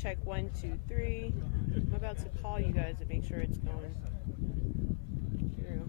check 1, 2, 3. I'm about to call you guys to make sure it's going through.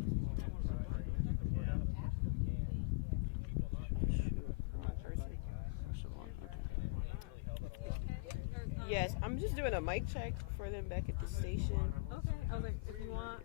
Yes, I'm just doing a mic check for them back at the station. Okay. I was like, if you want.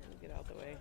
Let me get out the way.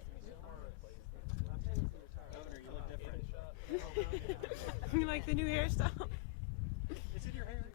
Governor, you look different. You like the new hairstyle? Is it your hair?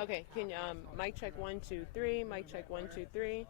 Okay, can you mic check 1, 2, 3, mic check 1, 2, 3.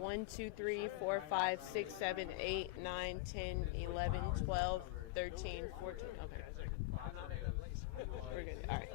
One, 2, 3, 4, 5, 6, 7, 8, 9, 10, 11, 12, 13, 14. Okay. We're good. All right.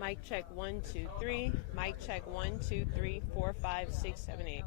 Mic check 1, 2, 3. Mic check 1, 2, 3, 4, 5, 6, 7, 8.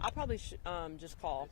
I'll probably just call.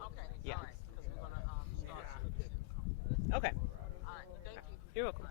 Okay. Yeah. All right. Because we're going to start. Okay. All right. Thank you. You're welcome.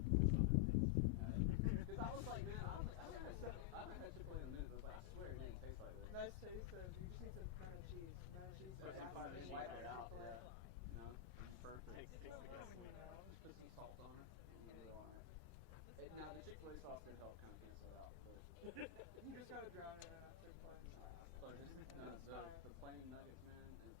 The plain nuggets, man, it really just,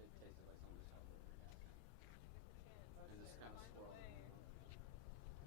it tastes and just kind of swirl.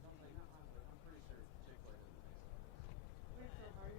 I'm pretty sure Chick-fil-A doesn't taste like that.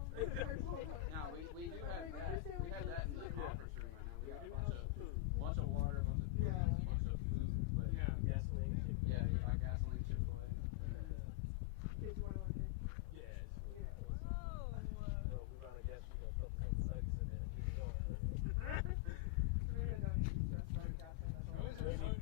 Now we do have that. We have that in the conference room right now. We got a bunch of water, a bunch of food, bunch of food. But Gasoline. yeah, you got gasoline, Chick-fil-A. Yes. Well, we run a gas, we got a couple of seconds and then keep going.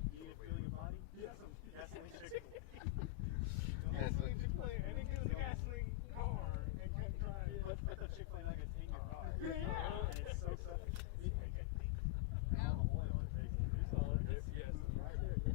You need to feel your body? Yeah, some gasoline Chick-fil-A. Gasoline Chick-fil-A, and then get a gasoline car and can drive. Put the Chick-fil-A like it's in your car. And it soaks up and all the oil it takes. It's all in there. Yes, right there. You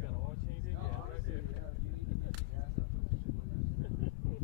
got an oil change in? No, Yeah, right honestly, there. yeah, you need to get your gas up from the Chick-fil-A.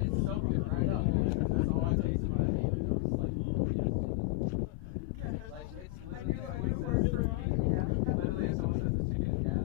It's soaking right up. That's all I taste when I eat it. Literally, if someone says the chicken is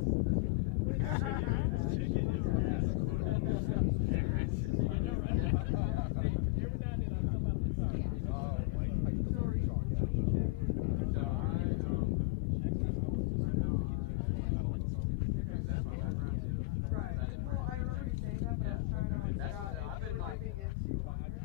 gas, that's really that.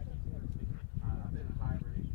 I've been hibernating.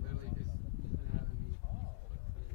Literally just been having me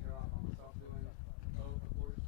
go out by myself doing both, of course,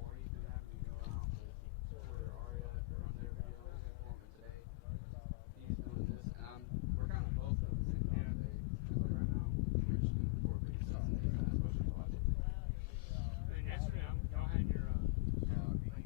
or he's been having me go out with Aria, run their videos for him today. He's doing this, and we're kind of both doing the same thing today. Because right now, we're just doing four big stuff and he's kind of pushing watch it. And yesterday, y'all had your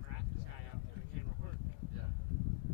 graphics guy out there. He came record. Yeah.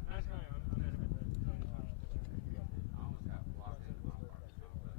Last night, I met him at the I almost got blocked into my apartment complex.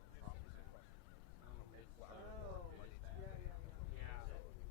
Springhouse. Yeah.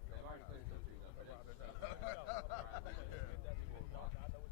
They've already cleared some things up, but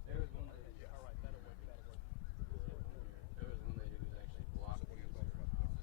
there was one lady. There was one lady who was actually blocked into her house.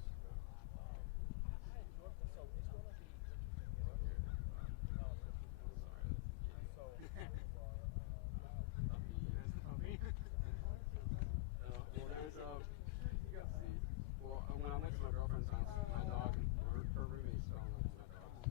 Well, when I went to my girlfriend's house, my dog, her roommates fell in love with my dogs.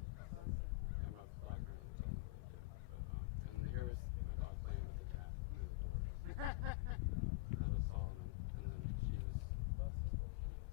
And my black girl was telling me they did. And here was my dog playing with the cat near the door. That was Solomon. And then she was sitting there the night.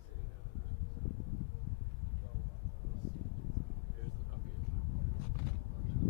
Here's the puppy.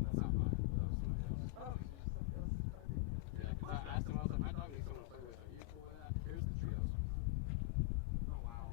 That's not mine, but that was somebody else. Yeah, because I asked him, I was like, my dog needs someone to play with. Are you cool with that? Here's the treehouse. Oh, wow.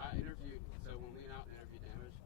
I interviewed, so when we went out and interviewed Damage,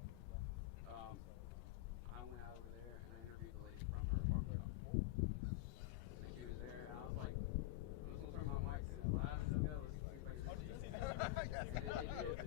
I went out over there and I interviewed the lady from her apartment complex. And she was there, and I was like, I'm just gonna turn my mic to the last and go. Let's see if I can get it.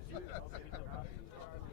She was also in the garage.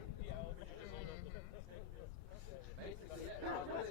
Basically, yeah. I was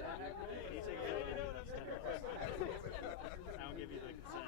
I don't give you the consent.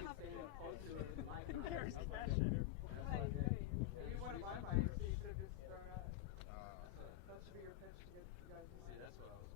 See, that's what I was.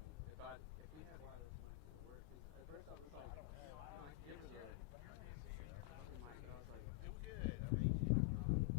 If we had wireless mics, it would work. At first, I was like, give her the mic. And I was like,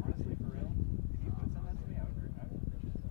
Honestly, for real, if you put some of that to me, I would.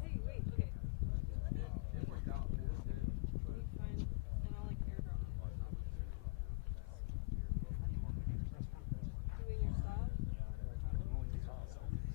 Hey, wait, okay. it worked out. It was good. But Fine. And I'll like airdrop it.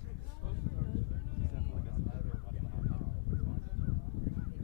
it's not much better. Doing your stuff?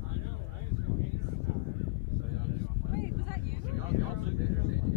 I know, right? So y'all knew I'm like, Wait, was that you? y'all took the interstate.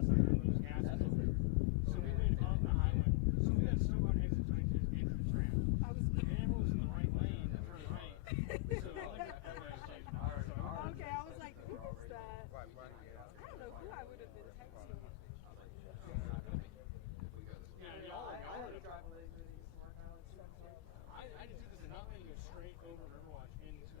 over Riverwatch into the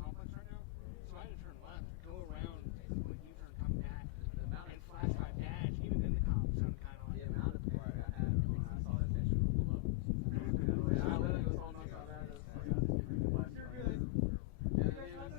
complex right now. So I had to turn left, go around, basically U-turn, come back, and flash my dash. Even then the cops sounded kind of like. The amount of fire I had when I saw that picture pull up. I literally was holding on to that. I was like, I just give me the flash. Yeah, it was.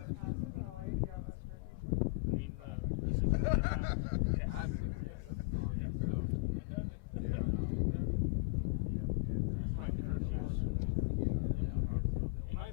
My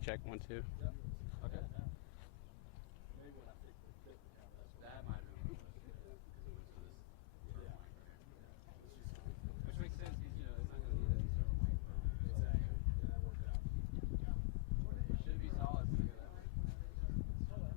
Mic check 1 2. Okay. That might have been what it was. Which makes sense because, you know, it's not going to need that external mic. It should be solid to go that way. Oh,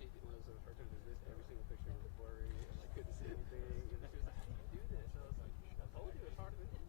she when it was her turn to do this, every single picture was blurry and like couldn't see anything. And she was like, "How do you do this?" I was like, "I told you it's harder than this."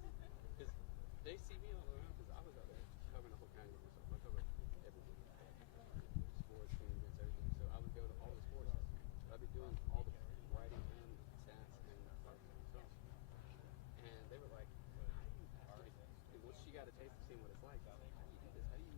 Because they see me all around because I was out there covering the whole county by myself. I covered everything, sports, team events, everything. So I would go to all the sports. I'd be doing all the writing and stats and stuff. And they were like, "How do you?" Like, once she got a taste of seeing what it's like, how do you do this? How do you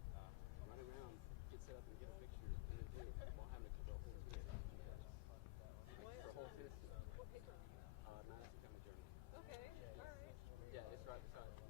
run around, get set up, and get a picture, and then do it while having to cover a whole team? Like, for a whole tennis team. What paper? Madison County Journal. Okay, alright. Yeah, it's right beside. Yeah.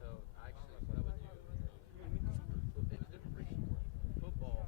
So actually, what I would do, it was different for each sport. Football,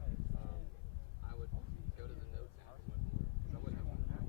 I would go to the notes app and look more because I wouldn't have one. I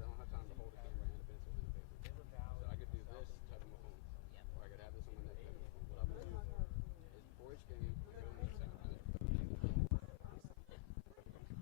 don't have time to hold a camera and a pencil and a paper. So I could do this, type on my phone, or I could have this on my neck, type on my phone. What I would do is for each game, I go to the notes app and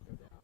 go down.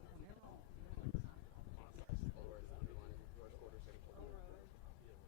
Lower is underlining first quarter, second quarter.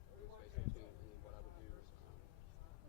Space in between, and then what I would do is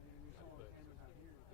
I put the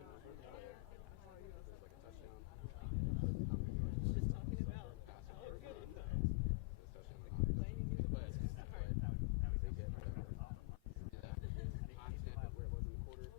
number of the player, if it was like a touchdown, how many yards Just talking about pass how or good run, it the touchdown or not, the plays, they get whatever. Do that. Timestamp it where it was in the quarter, and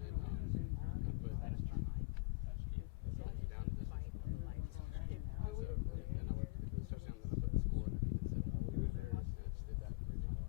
then I put down the distance. And so, and I would, if it was touchdown, then I put the score underneath it. And I just did that for each one.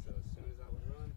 So as soon as I would run,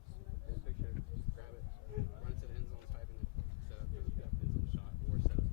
get a picture, grab it, run to the end zone, type in it, set up the end zone shot, or set up the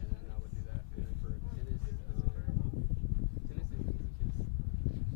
and then I would do that. And then for tennis, tennis is easy because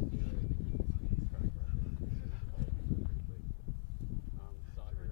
you know they keep track of it. Soccer,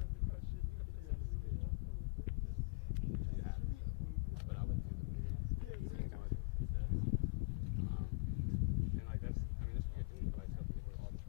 but I would do the meetings. And like that's, I mean, that's a good thing. Like help you with all this.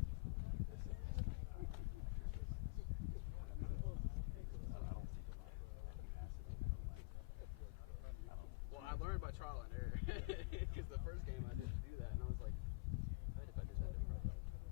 Well, I learned by trial and error because the first game I didn't do that, and I was like, I bet if I did that,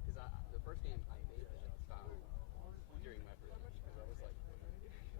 because the first game I made that style during my first game because I was like,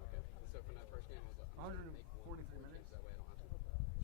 okay. So from that first game, I was like, I'm just gonna make one 143 games minutes. that way I don't have to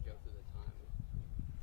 go through the time of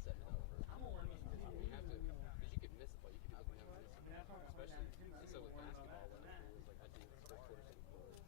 setting it up for. Because you have to, because you could miss a play, you could be looking down and miss it, especially. And so with basketball, what I do is like I do the first quarter, second quarter,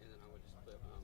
and then I would just put like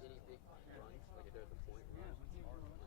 any big runs, like if there's a point run,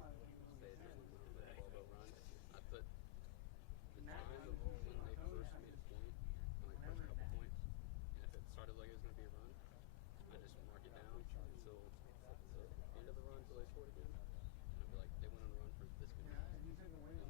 like say it's a 12-0 run, I put the time of when they first made a point, like first couple points, and if it started like it was gonna be a run, I just mark it down until end of the run until they scored again. And I'd be like, they went on a run for this many minutes, and this many minutes.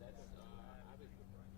So, that's, I would,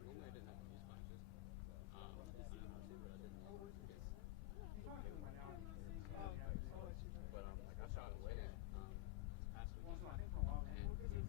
normally I didn't have to use flashes. I didn't have to, but I didn't because but like I shot a wedding past week, and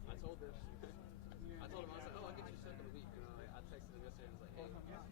I told them, I told him, I was like, oh, I'll get you set for the week. You know, like, I texted him yesterday and was like, hey, I'm not power.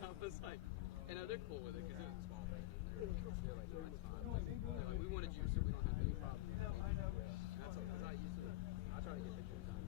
I was like, and they're cool with it because it was a small wedding. They're like, no, it's fine. Like, they're like, we wanted you so we don't have any problem. And that's all, because I used to, I try to get pictures done.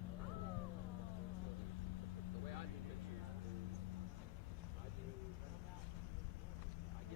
The way I do pictures is I give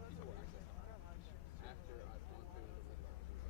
people access after I've gone through the limit of questions.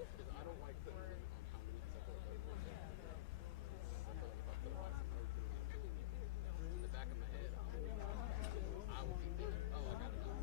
Because I don't like putting a limit on how many because I feel like I feel like if I put a lot of time in the back of my head, I will be thinking, oh, I got enough. That's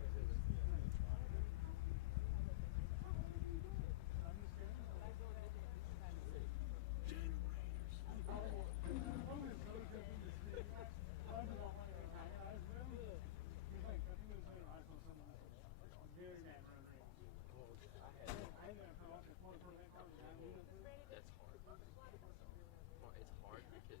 hard. It's hard because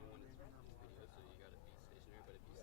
one is video, so you gotta be stationary. But if you see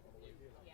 something and look at the view, get it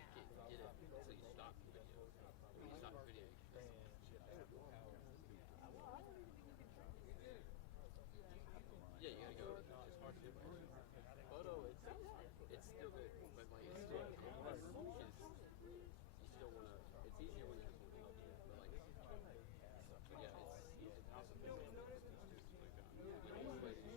so you stop the video. When you stop the video, you can yeah, you gotta go. It's hard to do. Photo, it's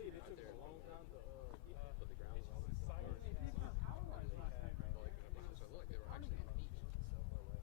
it took a long time to but the ground was all like, so it looked like they were actually on the beach.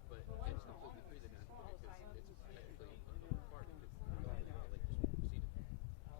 But it's completely freezing now because it's technically a park because the lake just receded.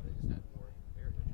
They just had more area.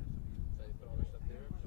So they put all their stuff there. We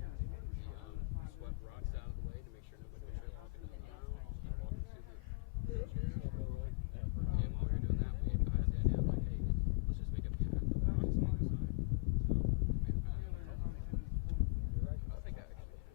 swept rocks out of the way to make sure nobody was walking up and down, walking through the wheelchairs. And while we were doing that, I had the idea of like, hey, let's just make a path of rocks on the side. I think I actually.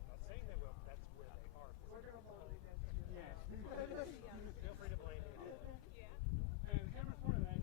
Not saying they will, but that's where they are. Yeah. Feel free to blame me. And Cameron's one of that.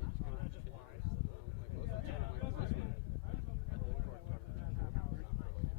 Not just wise. I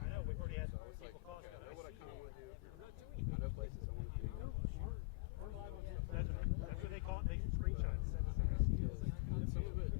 know, we've already had people call us. I know what I kind of want to do. I know places I want to do. That's what they call it. They screenshot and send us. Some of it.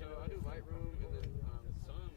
So I do Lightroom and then some.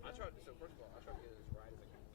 I tried. So first of all, I try to get it as right as I can.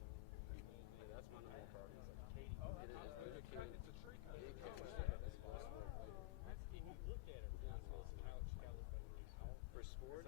Yeah, that's my number one priority. It is as good as I can. It can as possible. For sports,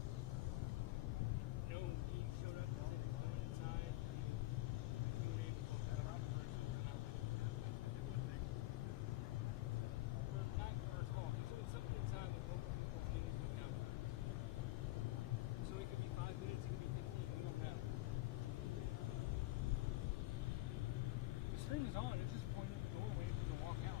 screen is on. It's just pointing at the door waiting for you to walk out.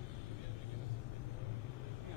Yeah.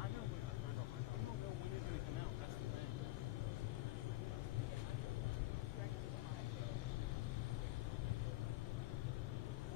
I know, but you don't know when it's going to come out. That's the thing.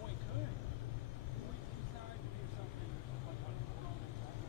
Boy, it could. You wait inside to do something like on the phone or something.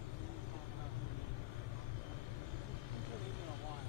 It's been in a while.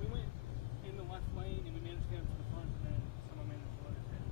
We went in the left lane and we managed to get up to the front, and then someone managed to let us in.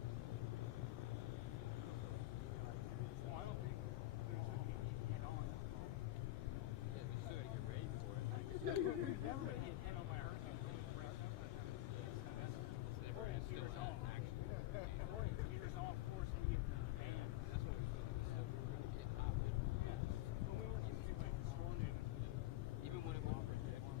Even when it was projected,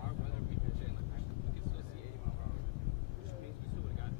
our weather, we could say, like, we could still see 80 mile per hour, which means we still would have gotten,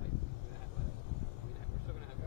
like, we're still gonna have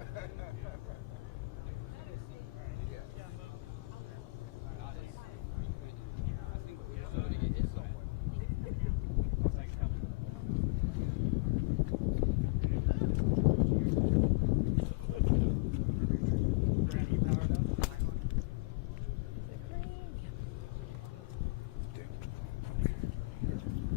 I think we're still gonna get hit somewhere.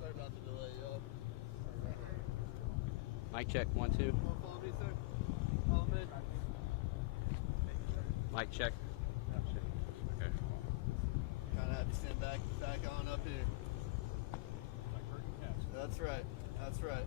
Sorry about the delay, y'all. Mic check, 1, 2. Follow me, sir. Follow me. Mic check. Okay. Kind of have to stand back on up here. That's right. That's right.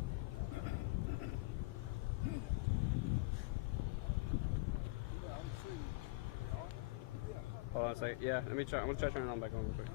Hold on a second. Yeah, let me try. I'm gonna try turning it on back on real quick.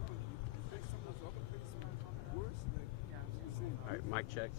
All right, mic check.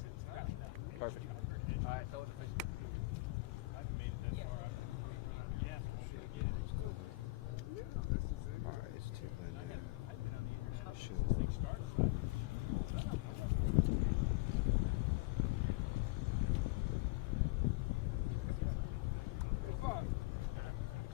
Perfect. All right, so what's the face? All right, it's too late.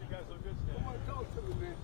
You guys look good today. Talk to me, man.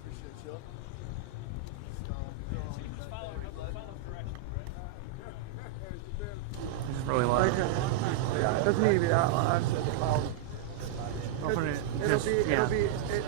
Appreciate y'all. Just follow directions, right? It's really loud. Yeah, it doesn't need to be that loud.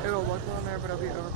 It'll look on there, but it'll be over.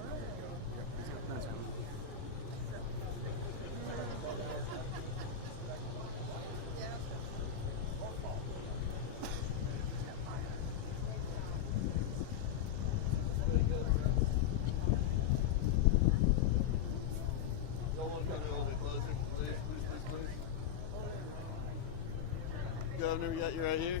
Governor. We got you right here.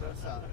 That's out.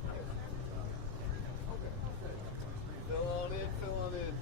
Fill on in, fill on in.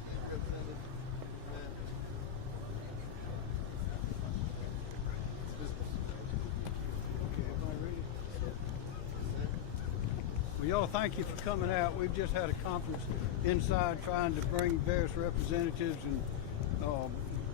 Well, y'all, thank you for coming out. We've just had a conference inside trying to bring various representatives and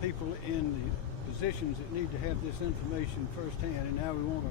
people in the positions that need to have this information firsthand, and now we want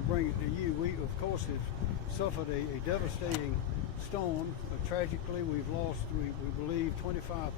to bring it to you. We, of course, have suffered a devastating storm. Tragically, we've lost, we believe, 25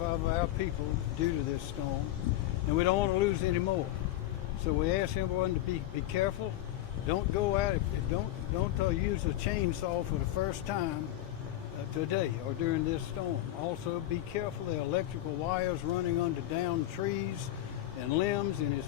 of our people due to this storm, and we don't want to lose any more. So we ask everyone to be careful. Don't go out. Don't use a chainsaw for the first time today or during this storm. Also, be careful. There are electrical wires running under downed trees and limbs, and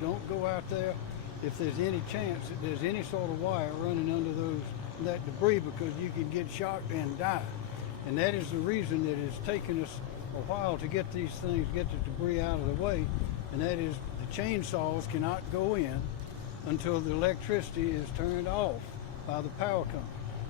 don't go out there if there's any chance that there's any sort of wire running under that debris, because you can get shocked and die. And that is the reason that it's taken us a while to get these things, get the debris out of the way, and that is the chainsaws cannot go in until the electricity is turned off by the power company.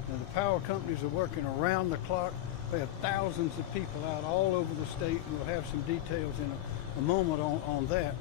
Now, the power companies are working around the clock. We have thousands of people out all over the state, and we'll have some details in a moment on that.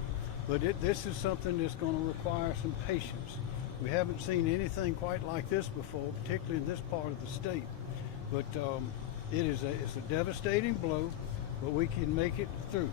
But this is something that's going to require some patience. We haven't seen anything quite like this before, particularly in this part of the state. But it's a devastating blow, but we can make it through.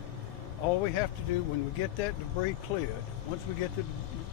All we have to do when we get that debris cleared, once we get the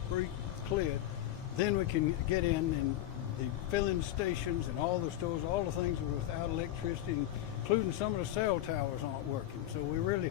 debris cleared, then we can get in, and the filling stations and all the stores, all the things are without electricity, including some of the cell towers aren't working. So we're really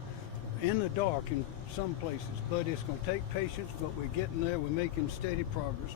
in the dark in some places, but it's going to take patience, but we're getting there. We're making steady progress.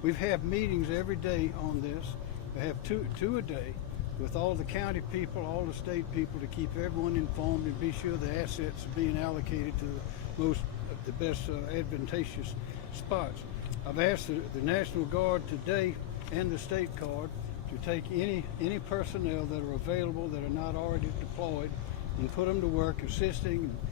We've had meetings every day on this. We have two a day with all the county people, all the state people, to keep everyone informed and be sure the assets are being allocated to the best advantageous spots. I've asked the National Guard today and the State Guard to take any personnel that are available that are not already deployed and put them to work assisting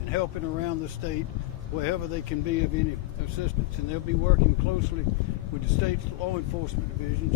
and helping around the state wherever they can be of any assistance. And they'll be working closely with the state's law enforcement division.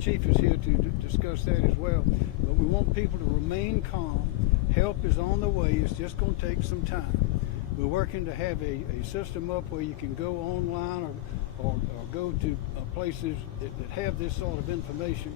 Chief is here to discuss that as well. But we want people to remain calm. Help is on the way. It's just going to take some time. We're working to have a system up where you can go online or go to places that have this sort of information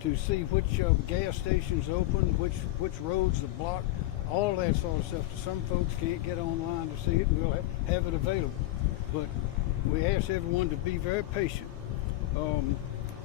to see which gas stations open, which roads are blocked, all that sort of stuff. Some folks can't get online to see it, and we'll have it available. But we ask everyone to be very patient.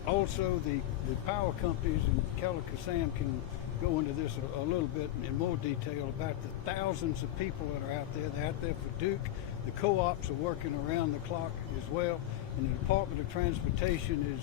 Also, the power companies, and Calica Sam can go into this a little bit in more detail about the thousands of people that are out there. They're out there for Duke. The co-ops are working around the clock as well. And the Department of Transportation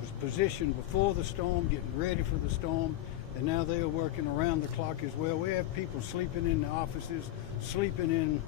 was positioned before the storm, getting ready for the storm, and now they are working around the clock as well. We have people sleeping in the offices, sleeping in,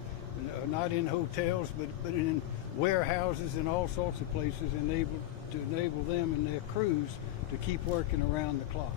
not in hotels, but in warehouses and all sorts of places, to enable them and their crews to keep working around the clock.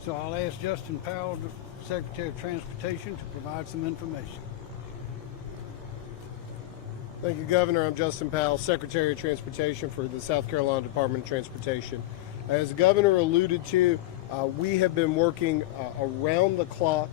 So I'll ask Justin Powell, the Secretary of Transportation, to provide some information. Thank you, Governor. I'm Justin Powell, Secretary of Transportation for the South Carolina Department of Transportation. As the Governor alluded to, we have been working around the clock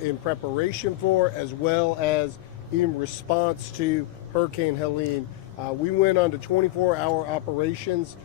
in preparation for, as well as in response to Hurricane Helene. We went on to 24-hour operations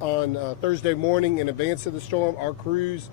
on Thursday morning in advance of the storm. Our crews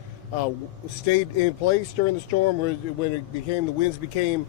stayed in place during the storm when the winds became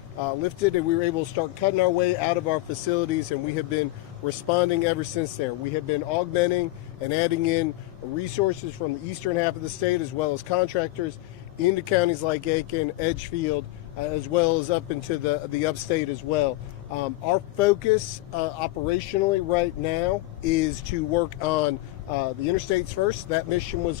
lifted, and we were able to start cutting our way out of our facilities, and we have been responding ever since there. We have been augmenting and adding in resources from the eastern half of the state, as well as contractors into counties like Aiken, Edgefield, as well as up into the upstate as well. Our focus operationally right now is to work on the interstates first. That mission was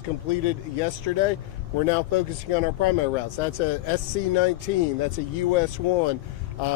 completed yesterday. We're now focusing on our primary routes. That's a SC-19, that's a US 1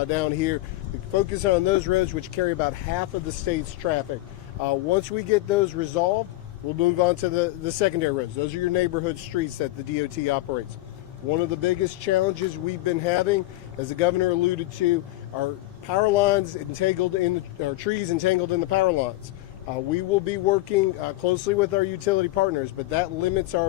down here. We focus on those roads which carry about half of the state's traffic. Once we get those resolved, we'll move on to the secondary roads. Those are your neighborhood streets that the DOT operates. One of the biggest challenges we've been having, as the governor alluded to, are power lines entangled in or trees entangled in the power lines. We will be working closely with our utility partners, but that limits our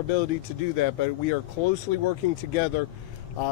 ability to do that. But we are closely working together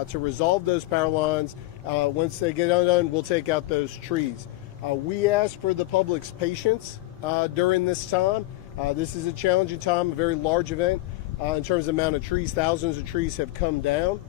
to resolve those power lines. Once they get undone, we'll take out those trees. We ask for the public's patience during this time. This is a challenging time, a very large event in terms of the amount of trees. Thousands of trees have come down.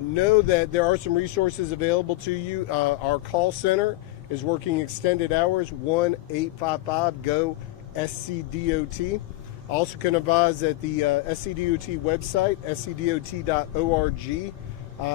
Know that there are some resources available to you. Our call center is working extended hours, 1-855-GO-SCDOT. Also can advise that the SCDOT website, scdot.org,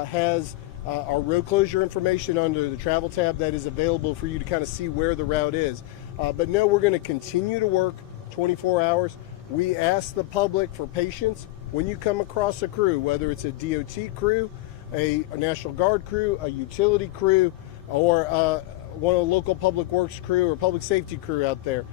has our road closure information under the travel tab that is available for you to kind of see where the route is. But no, we're going to continue to work 24 hours. We ask the public for patience. When you come across a crew, whether it's a DOT crew, a National Guard crew, a utility crew, or one of the local public works crew or public safety crew out there,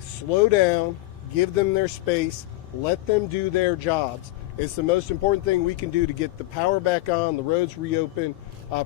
slow down, give them their space, let them do their jobs. It's the most important thing we can do to get the power back on, the roads reopened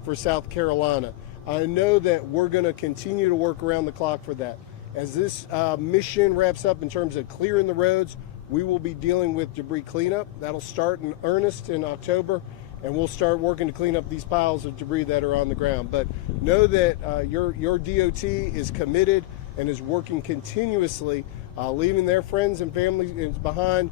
for South Carolina. I know that we're going to continue to work around the clock for that. As this mission wraps up in terms of clearing the roads, we will be dealing with debris cleanup. That'll start in earnest in October, and we'll start working to clean up these piles of debris that are on the ground. But know that your DOT is committed and is working continuously, leaving their friends and families behind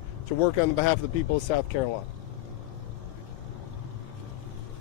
to work on behalf of the people of South Carolina.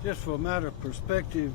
Just for a matter of perspective,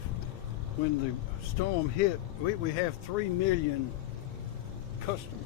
when the storm hit, we have 3 million customers,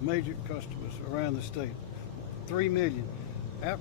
major customers around the state. 3 million.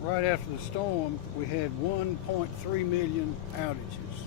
Right after the storm, we had 1.3 million outages.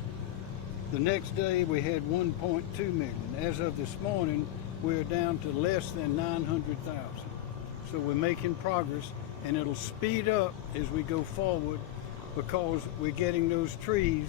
The next day, we had 1.2 million. As of this morning, we're down to less than 900,000. So we're making progress, and it'll speed up as we go forward because we're getting those trees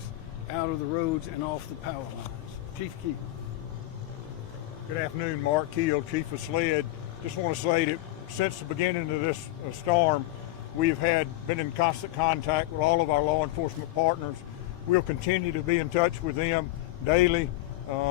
out of the roads and off the power lines. Chief Key. Good afternoon, Mark Keel, Chief of SLED. Just want to say that since the beginning of this storm, we've been in constant contact with all of our law enforcement partners. We'll continue to be in touch with them daily,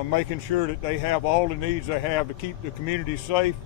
making sure that they have all the needs they have to keep the community safe.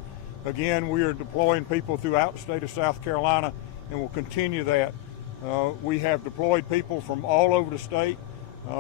Again, we are deploying people throughout the state of South Carolina, and we'll continue that. We have deployed people from all over the state,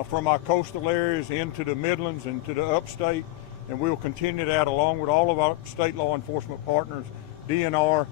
from our coastal areas into the Midlands and to the upstate, and we'll continue that along with all of our state law enforcement partners, DNR,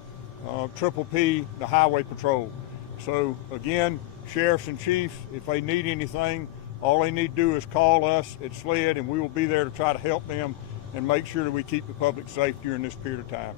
Triple P, the Highway Patrol. So again, sheriffs and chiefs, if they need anything, all they need to do is call us at SLED, and we will be there to try to help them and make sure that we keep the public safe during this period of time.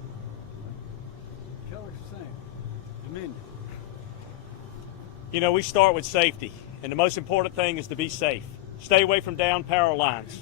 You know, we start with safety, and the most important thing is to be safe. Stay away from down power lines.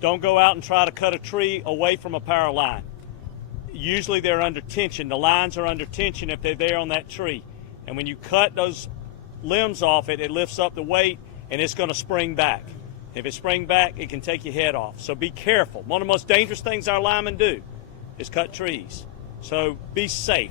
Don't go out and try to cut a tree away from a power line. Usually they're under tension. The lines are under tension if they're there on that tree. And when you cut those limbs off it, it lifts up the weight and it's going to spring back. If it springs back, it can take your head off. So be careful. One of the most dangerous things our linemen do is cut trees. So be safe.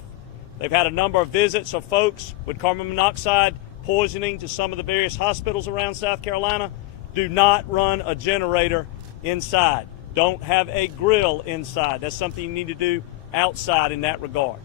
They've had a number of visits of folks with carbon monoxide poisoning to some of the various hospitals around South Carolina. Do not run a generator inside. Don't have a grill inside. That's something you need to do outside in that regard.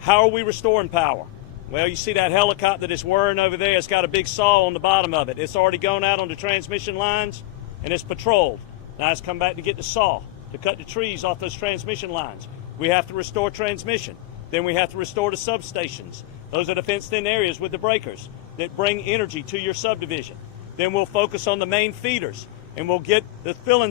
How are we restoring power? Well, you see that helicopter that's whirring over there. It's got a big saw on the bottom of it. It's already gone out on the transmission lines and it's patrolled. Now it's come back to get the saw to cut the trees off those transmission lines. We have to restore transmission. Then we have to restore the substations. Those are the fenced-in areas with the breakers that bring energy to your subdivision. Then we'll focus on the main feeders, and we'll get the filling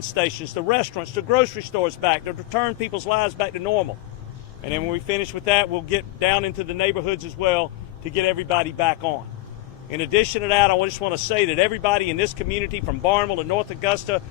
stations, the restaurants, the grocery stores back to return people's lives back to normal. And then when we finish with that, we'll get down into the neighborhoods as well to get everybody back on. In addition to that, I just want to say that everybody in this community from Barnwell to North Augusta,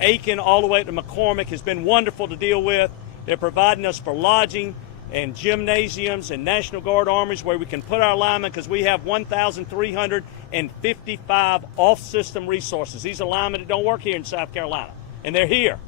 Aiken, all the way to McCormick has been wonderful to deal with. They're providing us for lodging and gymnasiums and National Guard armories where we can put our linemen, because we have 1,355 off-system resources. These are linemen that don't work here in South Carolina, and they're here.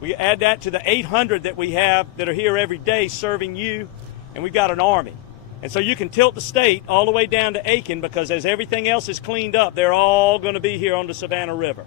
We add that to the 800 that we have that are here every day serving you, and we've got an army. And so you can tilt the state all the way down to Aiken, because as everything else is cleaned up, they're all going to be here on the Savannah River.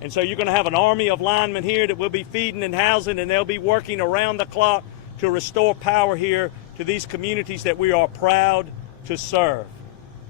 And so you're going to have an army of linemen here that will be feeding and housing, and they'll be working around the clock to restore power here to these communities that we are proud to serve.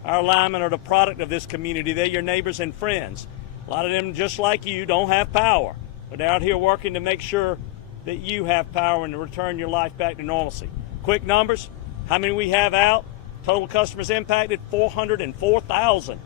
Our linemen are the product of this community. They're your neighbors and friends. A lot of them, just like you, don't have power, but they're out here working to make sure that you have power and to return your life back to normalcy. Quick numbers, how many we have out? Total customers impacted, 404,000.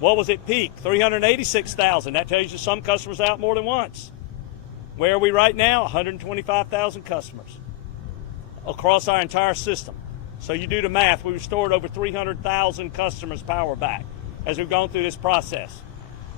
What was it peak? 386,000. That tells you some customers out more than once. Where are we right now? 125,000 customers across our entire system. So you do the math, we restored over 300,000 customers' power back as we've gone through this process.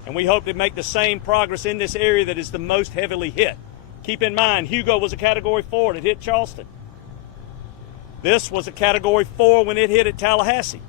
And we hope to make the same progress in this area that is the most heavily hit. Keep in mind, Hugo was a Category 4 that hit Charleston. This was a Category 4 when it hit at Tallahassee.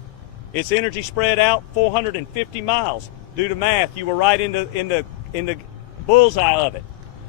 Its energy spread out 450 miles. Do the math, you were right in the bullseye of it.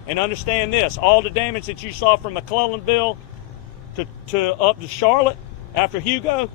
And understand this, all the damage that you saw from McClellanville to up to Charlotte after Hugo,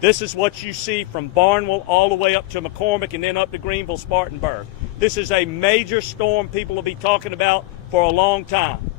this is what you see from Barnwell all the way up to McCormick and then up to Greenville, Spartanburg. This is a major storm people will be talking about for a long time.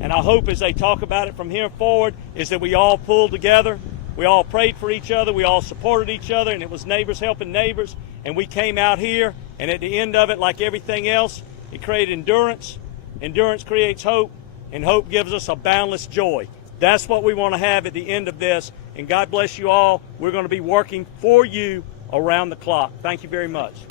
And I hope as they talk about it from here forward is that we all pulled together, we all prayed for each other, we all supported each other, and it was neighbors helping neighbors, and we came out here, and at the end of it, like everything else, it created endurance. Endurance creates hope, and hope gives us a boundless joy. That's what we want to have at the end of this, and God bless you all. We're going to be working for you around the clock. Thank you very much.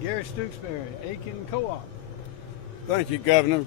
Gary Stooksbury, Aiken Co-op. Thank you, Governor,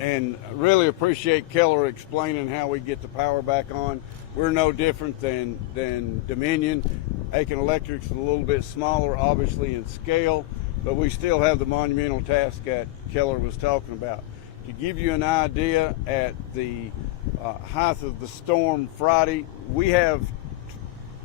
and really appreciate Keller explaining how we get the power back on. We're no different than Dominion. Aiken Electric's a little bit smaller, obviously, in scale, but we still have the monumental task that Keller was talking about. To give you an idea, at the height of the storm Friday, we have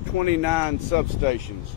29 substations.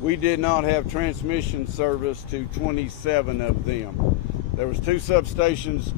We did not have transmission service to 27 of them. There was 2 substations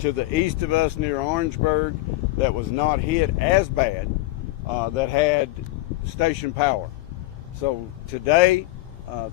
to the east of us near Orangeburg that was not hit as bad, that had station power. So today,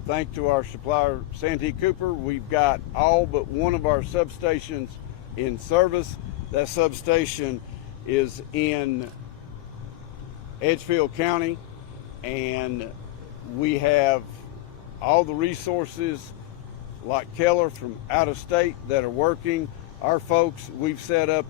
thanks to our supplier Santee Cooper, we've got all but one of our substations in service. That substation is in Edgefield County, and we have all the resources like Keller from out of state that are working. Our folks, we've set up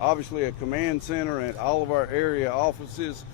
obviously a command center at all of our area offices.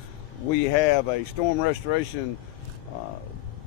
We have a storm restoration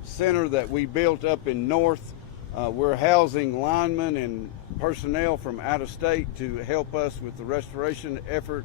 center that we built up in North. We're housing linemen and personnel from out of state to help us with the restoration effort.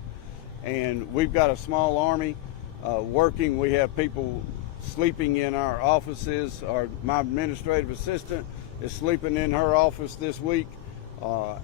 And we've got a small army working. We have people sleeping in our offices. My administrative assistant is sleeping in her office this week.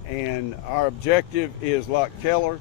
And our objective is, like Keller,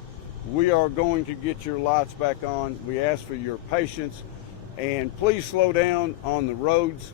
we are going to get your lights back on. We ask for your patience, and please slow down on the roads,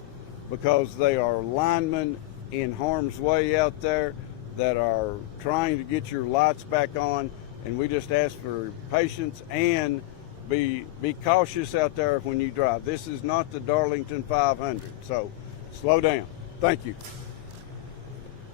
because they are linemen in harm's way out there that are trying to get your lights back on, and we just ask for patience and be cautious out there when you drive. This is not the Darlington 500, so slow down. Thank you.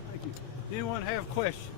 Thank you. Anyone have questions?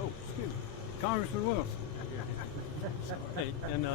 Oh, excuse me. Congressman Wilson. Hey, and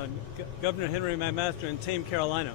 Governor Henry McMaster and Team Carolina,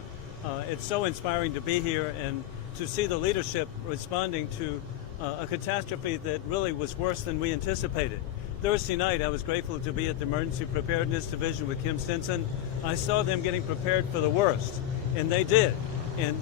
it's so inspiring to be here and to see the leadership responding to a catastrophe that really was worse than we anticipated. Thursday night, I was grateful to be at the Emergency Preparedness Division with Kim Stinson. I saw them getting prepared for the worst, and they did. And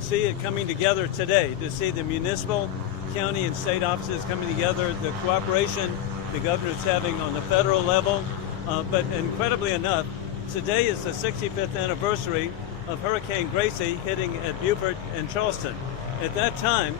see it coming together today, to see the municipal, county, and state offices coming together, the cooperation the governor's having on the federal level. But incredibly enough, today is the 65th anniversary of Hurricane Gracie hitting at Beaufort and Charleston. At that time,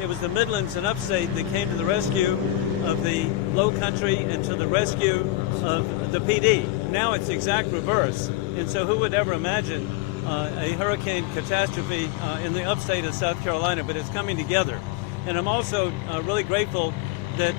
it was the Midlands and Upstate that came to the rescue of the Low Country and to the rescue of the PD. Now it's the exact reverse. And so who would ever imagine a hurricane catastrophe in the upstate of South Carolina, but it's coming together. And I'm also really grateful that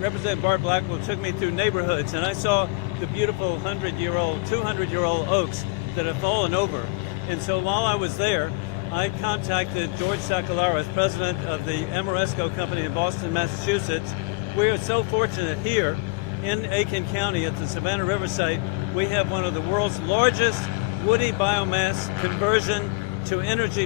Representative Bart Blackwell took me through neighborhoods, and I saw the beautiful 100-year-old, 200-year-old oaks that have fallen over. And so while I was there, I contacted George Sakalaris, president of the Amoresco Company in Boston, Massachusetts. We are so fortunate here in Aiken County at the Savannah River site. We have one of the world's largest woody biomass conversion to energy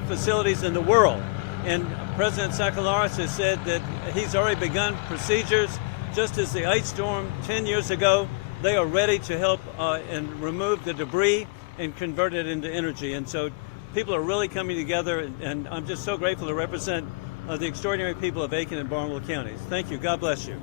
facilities in the world. And President Sakalaris has said that he's already begun procedures. Just as the ice storm 10 years ago, they are ready to help and remove the debris and convert it into energy. And so people are really coming together, and I'm just so grateful to represent the extraordinary people of Aiken and Barnwell counties. Thank you. God bless you.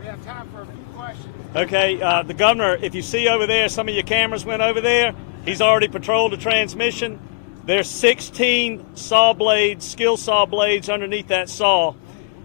We have time for a few questions. Okay, the governor, if you see over there, some of your cameras went over there. He's already patrolled the transmission. There's 16 saw blades, skill saw blades underneath that saw.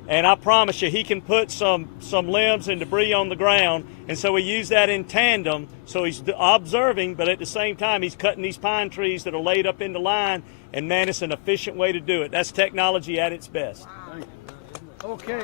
And I promise you, he can put some limbs and debris on the ground. And so we use that in tandem. So he's observing, but at the same time, he's cutting these pine trees that are laid up in the line. And man, it's an efficient way to do it. That's technology at its best. Thank you. Okay,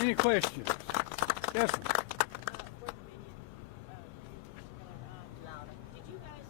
any questions? Yes, sir.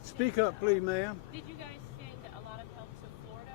Speak up, please, ma'am. Did you guys send a lot of help to Florida?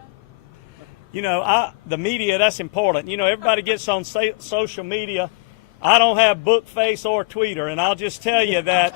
You know, the media, that's important. You know, everybody gets on social media. I don't have Bookface or Twitter, and I'll just tell you that,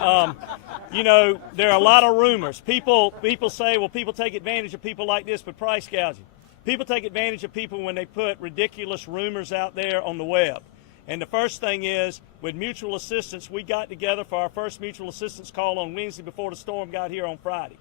you know, there are a lot of rumors. People say, well, people take advantage of people like this with price gouging. People take advantage of people when they put ridiculous rumors out there on the web. And the first thing is, with mutual assistance, we got together for our first mutual assistance call on Wednesday before the storm got here on Friday.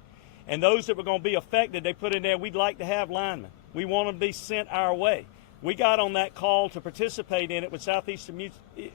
And those that were going to be affected, they put in there, we'd like to have linemen. We want them to be sent our way. We got on that call to participate in it with Southeastern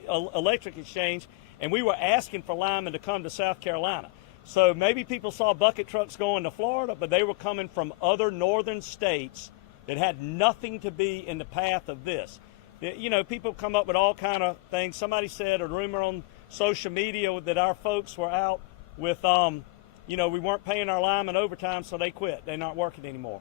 Electric Exchange, and we were asking for linemen to come to South Carolina. So maybe people saw bucket trucks going to Florida, but they were coming from other northern states that had nothing to be in the path of this. You know, people come up with all kind of things. Somebody said a rumor on social media that our folks were out with, you know, we weren't paying our linemen overtime, so they quit. They're not working anymore.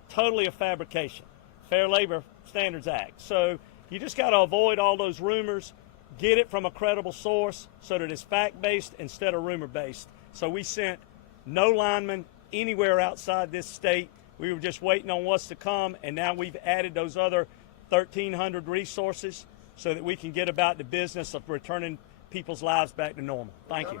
Totally a fabrication. Fair Labor Standards Act. So you just got to avoid all those rumors, get it from a credible source so that it's fact-based instead of rumor-based. So we sent no linemen anywhere outside this state. We were just waiting on what's to come, and now we've added those other 1,300 resources so that we can get about the business of returning people's lives back to normal. Thank you.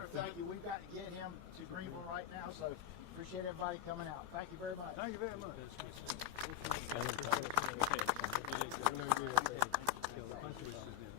Thank you. We've got to get him to Greenville right now, so appreciate everybody coming out. Thank you very much. Thank you very much.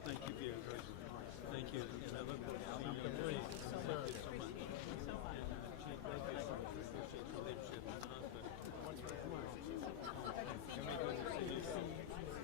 Thank you for your encouragement. Thank you. And I look forward to seeing you. Thank you so much. Appreciate your leadership in the hospital.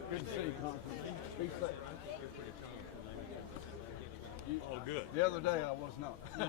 Good to see you, Congressman. Be safe. Oh, good. The other day I was not. No.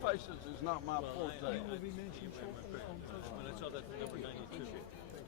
Patience is not my forte. You will be mentioned shortly on Facebook. When I saw that number 92.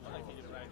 I think you're right.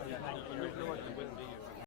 Helicopter.